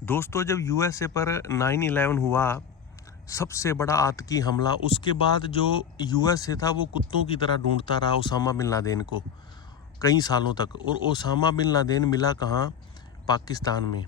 दोस्तों, जब यूएसए पर 9/11 हुआ, सबसे बड़ा आतंकी हमला, उसके बाद जो यूएसए था वो कुत्तों की तरह ढूंढता रहा ओसामा बिन लादेन को कई सालों तक। और ओसामा बिन लादेन मिला कहाँ? पाकिस्तान में।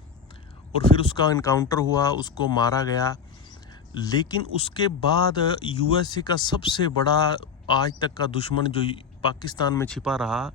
और फिर उसका इनकाउंटर हुआ, उसको मारा गया। लेकिन उसके बाद यूएसए का सबसे बड़ा आज तक का दुश्मन जो पाकिस्तान में छिपा रहा,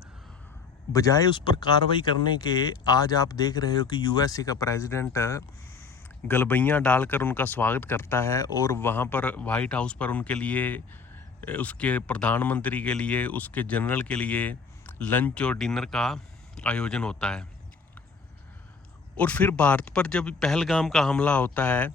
बजाय उस पर कार्रवाई करने के, आज आप देख रहे हो कि यूएसए का प्रेसिडेंट गलबैयाँ डालकर उनका स्वागत करता है। और वहाँ पर वाइट हाउस पर उनके लिए, उसके प्रधानमंत्री के लिए, उसके जनरल के लिए लंच और डिनर का आयोजन होता है। और फिर भारत पर जब पहलगाम का हमला होता है,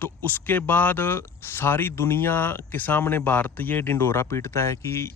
तो उसके बाद सारी दुनिया के सामने भारत ये ढिंढोरा पीटता है कि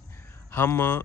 हम,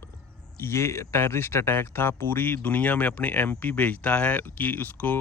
ये टेररिस्ट अटैक था। पूरी दुनिया में अपने एमपी भेजता है कि उसको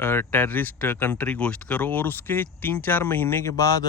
टेररिस्ट कंट्री घोषित करो। और उसके 3-4 महीने के बाद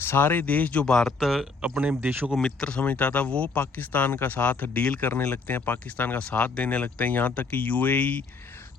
सारे देश, जो भारत अपने देशों को मित्र समझता था, वो पाकिस्तान का साथ डील करने लगते हैं, पाकिस्तान का साथ देने लगते हैं। यहाँ तक कि यूएई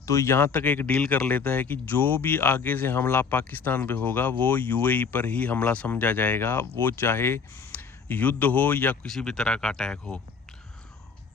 तो यहाँ तक एक डील कर लेता है कि जो भी आगे से हमला पाकिस्तान पे होगा वो यूएई पर ही हमला समझा जाएगा, वो चाहे युद्ध हो या किसी भी तरह का अटैक हो।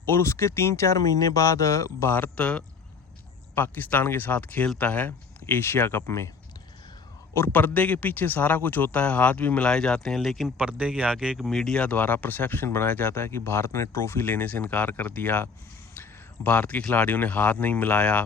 और उसके 3-4 महीने बाद भारत पाकिस्तान के साथ खेलता है एशिया कप में। और पर्दे के पीछे सारा कुछ होता है, हाथ भी मिलाए जाते हैं, लेकिन पर्दे के आगे एक मीडिया द्वारा परसेप्शन बनाया जाता है कि भारत ने ट्रॉफी लेने से इनकार कर दिया, भारत के खिलाड़ियों ने हाथ नहीं मिलाया।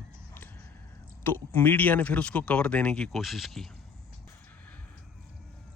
तो मीडिया ने फिर उसको कवर देने की कोशिश की।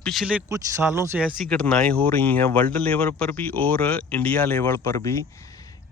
पिछले कुछ सालों से ऐसी घटनाएं हो रही हैं वर्ल्ड लेवल पर भी और इंडिया लेवल पर भी,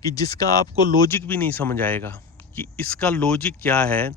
कि जिसका आपको लॉजिक भी नहीं समझ आएगा कि इसका लॉजिक क्या है।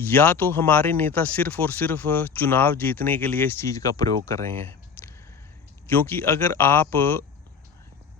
या तो हमारे नेता सिर्फ और सिर्फ चुनाव जीतने के लिए इस चीज़ का प्रयोग कर रहे हैं, क्योंकि अगर आप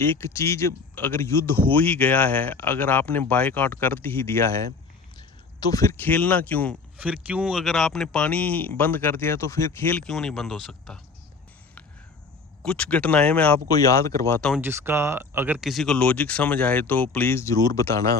एक चीज़, अगर युद्ध हो ही गया है, अगर आपने बायकॉट कर ही दिया है, तो फिर खेलना क्यों? फिर क्यों, अगर आपने पानी बंद कर दिया तो फिर खेल क्यों नहीं बंद हो सकता? कुछ घटनाएं मैं आपको याद करवाता हूं, जिसका अगर किसी को लॉजिक समझ आए तो प्लीज़ ज़रूर बताना।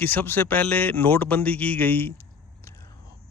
कि सबसे पहले नोटबंदी की गई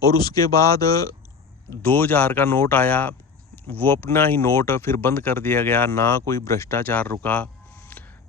और उसके बाद 2000 का नोट आया, वो अपना ही नोट फिर बंद कर दिया गया। ना कोई भ्रष्टाचार रुका,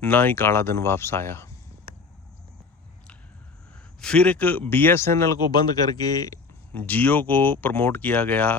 ना ही काला धन वापस आया। फिर एक बीएसएनएल को बंद करके जियो को प्रमोट किया गया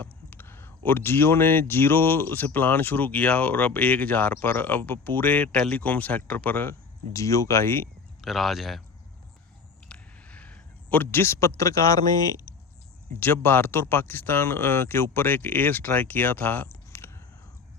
और जियो ने 0 से प्लान शुरू किया और अब 1000 पर, अब पूरे टेलीकॉम सेक्टर पर जियो का ही राज है। और जिस पत्रकार ने जब भारत और पाकिस्तान के ऊपर एक एयर स्ट्राइक किया था,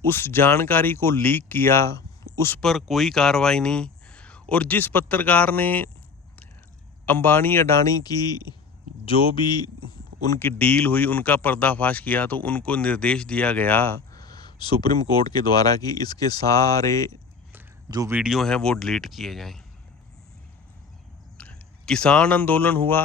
उस जानकारी को लीक किया, उस पर कोई कार्रवाई नहीं। और जिस पत्रकार ने अंबानी अडानी की जो भी उनकी डील हुई, उनका पर्दाफाश किया, तो उनको निर्देश दिया गया सुप्रीम कोर्ट के द्वारा कि इसके सारे जो वीडियो हैं वो डिलीट किए जाएं। किसान आंदोलन हुआ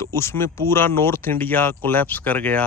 तो उसमें पूरा नॉर्थ इंडिया कोलैप्स कर गया।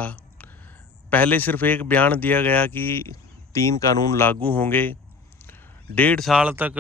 पहले सिर्फ एक बयान दिया गया कि 3 कानून लागू होंगे। 1.5 साल तक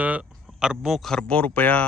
अरबों खरबों रुपया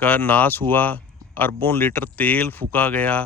का नाश हुआ, अरबों लीटर तेल फूका गया,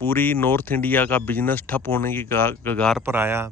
पूरी नॉर्थ इंडिया का बिजनेस ठप होने की कगार पर आया।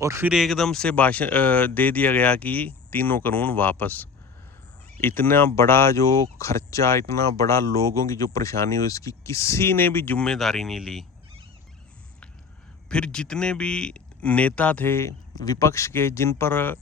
और फिर एकदम से भाषण दे दिया गया कि तीनों कानून वापस। इतना बड़ा जो खर्चा, इतना बड़ा लोगों की जो परेशानी हुई, इसकी किसी ने भी जिम्मेदारी नहीं ली। फिर जितने भी नेता थे विपक्ष के, जिन पर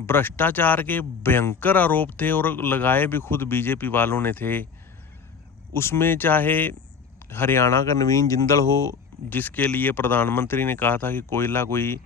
भ्रष्टाचार के भयंकर आरोप थे और लगाए भी खुद बीजेपी वालों ने थे, उसमें चाहे हरियाणा का नवीन जिंदल हो, जिसके लिए प्रधानमंत्री ने कहा था कि कोयला कोई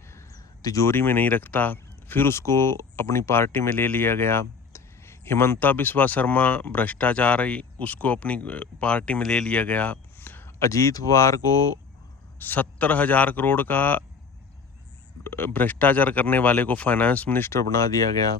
तिजोरी में नहीं रखता, फिर उसको अपनी पार्टी में ले लिया गया। हिमंता बिस्वा शर्मा भ्रष्टाचारी, उसको अपनी पार्टी में ले लिया गया। अजीत पवार को 70,000 करोड़ का भ्रष्टाचार करने वाले को फाइनेंस मिनिस्टर बना दिया गया।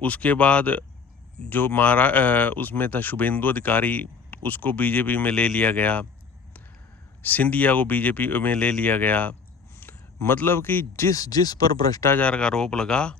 उसके बाद जो उसमें था शुभेंदु अधिकारी, उसको बीजेपी में ले लिया गया। सिंधिया को बीजेपी में ले लिया गया। मतलब कि जिस जिस पर भ्रष्टाचार का आरोप लगा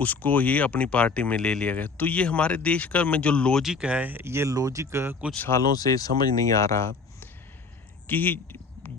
उसको ही अपनी पार्टी में ले लिया गया। तो ये हमारे देश का में जो लॉजिक है, ये लॉजिक कुछ सालों से समझ नहीं आ रहा कि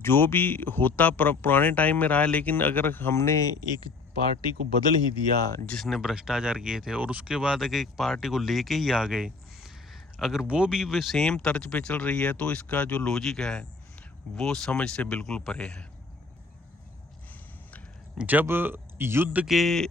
जो भी होता पुराने टाइम में रहा है, लेकिन अगर हमने एक पार्टी को बदल ही दिया जिसने भ्रष्टाचार किए थे, और उसके बाद अगर एक पार्टी को लेके ही आ गए, अगर वो भी वे सेम तर्ज पे चल रही है, तो इसका जो लॉजिक है वो समझ से बिल्कुल परे है। जब युद्ध के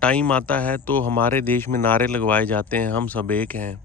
टाइम आता है तो हमारे देश में नारे लगवाए जाते हैं, हम सब एक हैं,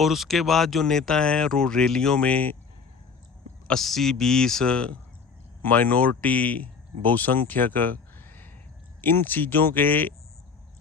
और उसके बाद जो नेता हैं वो रैलियों में 80-20 माइनॉरिटी, बहुसंख्यक, इन चीज़ों के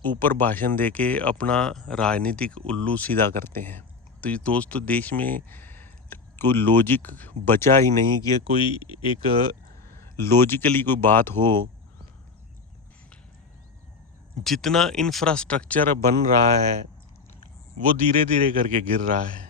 ऊपर भाषण देके अपना राजनीतिक उल्लू सीधा करते हैं। तो ये दोस्तों, देश में कोई लॉजिक बचा ही नहीं कि कोई एक लॉजिकली कोई बात हो। जितना इंफ्रास्ट्रक्चर बन रहा है वो धीरे धीरे करके गिर रहा है।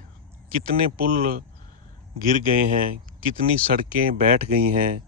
कितने पुल गिर गए हैं, कितनी सड़कें बैठ गई हैं।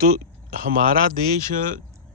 तो हमारा देश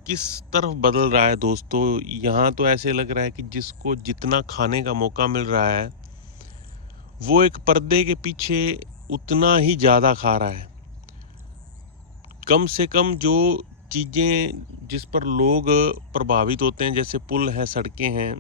किस तरफ बदल रहा है दोस्तों। यहाँ तो ऐसे लग रहा है कि जिसको जितना खाने का मौका मिल रहा है वो एक पर्दे के पीछे उतना ही ज़्यादा खा रहा है। कम से कम जो चीज़ें जिस पर लोग प्रभावित होते हैं, जैसे पुल हैं, सड़कें हैं,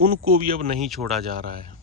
उनको भी अब नहीं छोड़ा जा रहा है।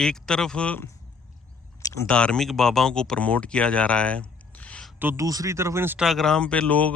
एक तरफ धार्मिक बाबाओं को प्रमोट किया जा रहा है, तो दूसरी तरफ इंस्टाग्राम पे लोग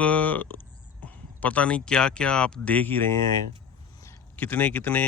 पता नहीं क्या क्या आप देख ही रहे हैं। कितने कितने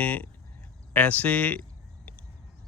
ऐसे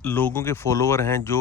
लोगों के फॉलोअर हैं जो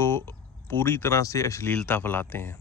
पूरी तरह से अश्लीलता फैलाते हैं।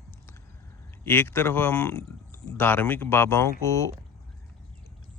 एक तरफ हम धार्मिक बाबाओं को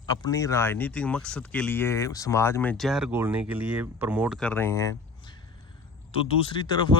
अपनी राजनीतिक मकसद के लिए समाज में जहर घोलने के लिए प्रमोट कर रहे हैं, तो दूसरी तरफ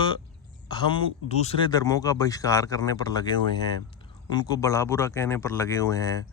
हम दूसरे धर्मों का बहिष्कार करने पर लगे हुए हैं, उनको भला बुरा कहने पर लगे हुए हैं,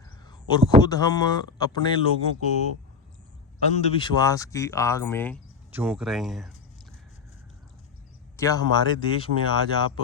और ख़ुद हम अपने लोगों को अंधविश्वास की आग में झोंक रहे हैं। क्या हमारे देश में आज आप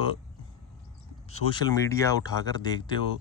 सोशल मीडिया उठाकर देखते हो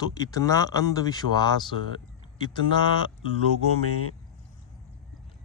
तो इतना अंधविश्वास, इतना लोगों में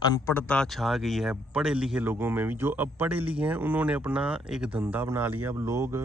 अनपढ़ता छा गई है। पढ़े लिखे लोगों में भी, जो अब पढ़े लिखे हैं उन्होंने अपना एक धंधा बना लिया। अब लोग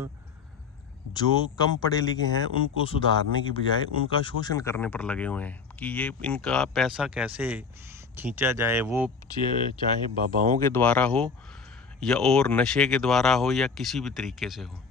जो कम पढ़े लिखे हैं उनको सुधारने की बजाय उनका शोषण करने पर लगे हुए हैं कि ये इनका पैसा कैसे खींचा जाए, वो चाहे बाबाओं के द्वारा हो या और नशे के द्वारा हो या किसी भी तरीके से हो।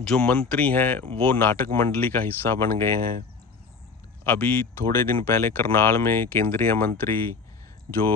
जो मंत्री हैं वो नाटक मंडली का हिस्सा बन गए हैं। अभी थोड़े दिन पहले करनाल में केंद्रीय मंत्री जो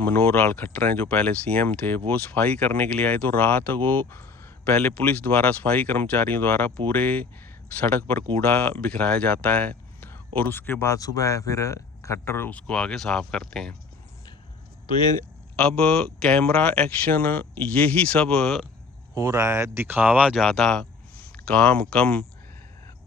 मनोहर लाल खट्टर हैं, जो पहले सीएम थे, वो सफाई करने के लिए आए, तो रात को पहले पुलिस द्वारा, सफाई कर्मचारियों द्वारा पूरे सड़क पर कूड़ा बिखराया जाता है, और उसके बाद सुबह फिर खट्टर उसको आगे साफ करते हैं। तो ये अब कैमरा एक्शन यही सब हो रहा है, दिखावा ज़्यादा, काम कम।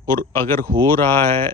और अगर हो रहा है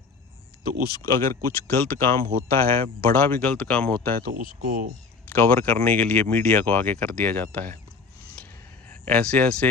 तो अगर कुछ गलत काम होता है, बड़ा भी गलत काम होता है, तो उसको कवर करने के लिए मीडिया को आगे कर दिया जाता है। ऐसे ऐसे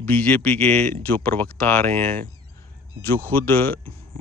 बीजेपी के जो प्रवक्ता आ रहे हैं, जो खुद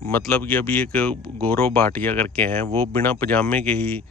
मतलब कि अभी एक गौरव भाटिया करके हैं, वो बिना पजामे के ही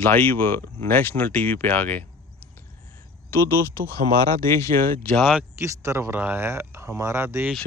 लाइव नेशनल टीवी पे आ गए। तो दोस्तों, हमारा देश जा किस तरफ रहा है। हमारा देश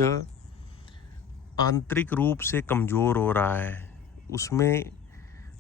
आंतरिक रूप से कमज़ोर हो रहा है। उसमें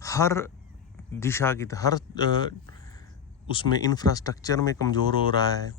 हर दिशा की हर उसमें इंफ्रास्ट्रक्चर में कमज़ोर हो रहा है,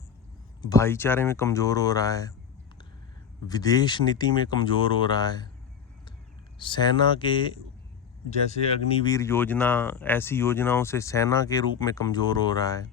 भाईचारे में कमज़ोर हो रहा है, विदेश नीति में कमज़ोर हो रहा है। सेना के जैसे अग्निवीर योजना, ऐसी योजनाओं से सेना के रूप में कमज़ोर हो रहा है।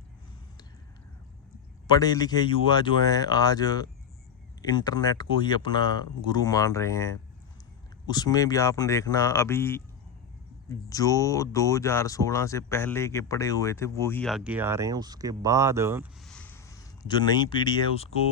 पढ़े लिखे युवा जो हैं आज इंटरनेट को ही अपना गुरु मान रहे हैं। उसमें भी आपने देखना, अभी जो 2016 से पहले के पढ़े हुए थे वो ही आगे आ रहे हैं। उसके बाद जो नई पीढ़ी है उसको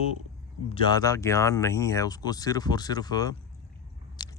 ज़्यादा ज्ञान नहीं है, उसको सिर्फ़ और सिर्फ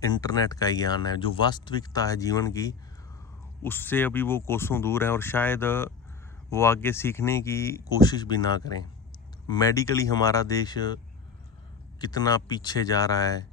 इंटरनेट का ही ज्ञान है। जो वास्तविकता है जीवन की, उससे अभी वो कोसों दूर है, और शायद वो आगे सीखने की कोशिश भी ना करें। मेडिकली हमारा देश कितना पीछे जा रहा है।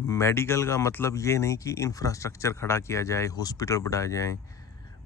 मेडिकल का मतलब ये नहीं कि इंफ्रास्ट्रक्चर खड़ा किया जाए, हॉस्पिटल बढ़ाए जाएं।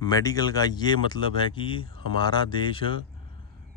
मेडिकल का ये मतलब है कि हमारा देश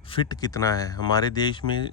फिट कितना है। हमारे देश में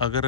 अगर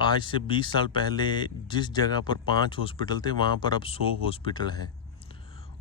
आज से 20 साल पहले जिस जगह पर 5 हॉस्पिटल थे वहाँ पर अब 100 हॉस्पिटल हैं,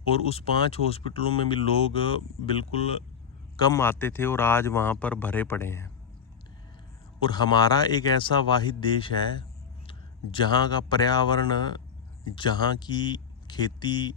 और उस 5 हॉस्पिटलों में भी लोग बिल्कुल कम आते थे और आज वहाँ पर भरे पड़े हैं। और हमारा एक ऐसा वाहिद देश है जहाँ का पर्यावरण, जहाँ की खेती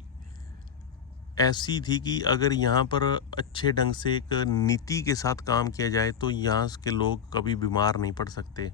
ऐसी थी कि अगर यहाँ पर अच्छे ढंग से एक नीति के साथ काम किया जाए तो यहाँ के लोग कभी बीमार नहीं पड़ सकते।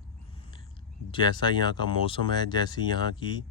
जैसा यहाँ का मौसम है, जैसी यहाँ की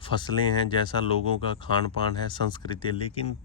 फसलें हैं, जैसा लोगों का खान पान है, संस्कृति है, लेकिन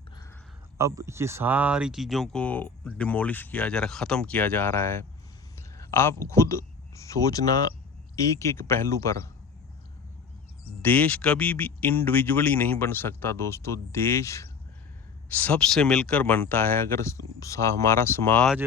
अब ये सारी चीज़ों को डिमोलिश किया जा रहा है, ख़त्म किया जा रहा है। आप खुद सोचना, एक एक पहलू पर देश कभी भी इंडिविजुअली नहीं बन सकता दोस्तों। देश सबसे मिलकर बनता है। अगर हमारा समाज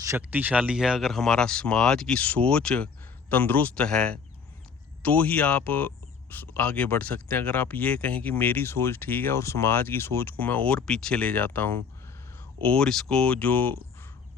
शक्तिशाली है, अगर हमारा समाज की सोच तंदुरुस्त है, तो ही आप आगे बढ़ सकते हैं। अगर आप ये कहें कि मेरी सोच ठीक है और समाज की सोच को मैं और पीछे ले जाता हूँ और इसको जो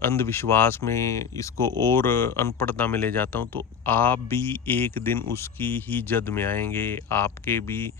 अंधविश्वास में, इसको और अनपढ़ता में ले जाता हूँ, तो आप भी एक दिन उसकी ही जद में आएंगे। आपके भी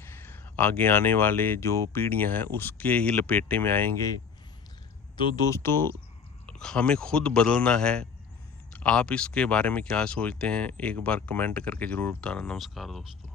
आगे आने वाले जो पीढ़ियाँ हैं उसके ही लपेटे में आएंगे। तो दोस्तों, हमें खुद बदलना है। आप इसके बारे में क्या सोचते हैं, एक बार कमेंट करके ज़रूर बताना। नमस्कार दोस्तों।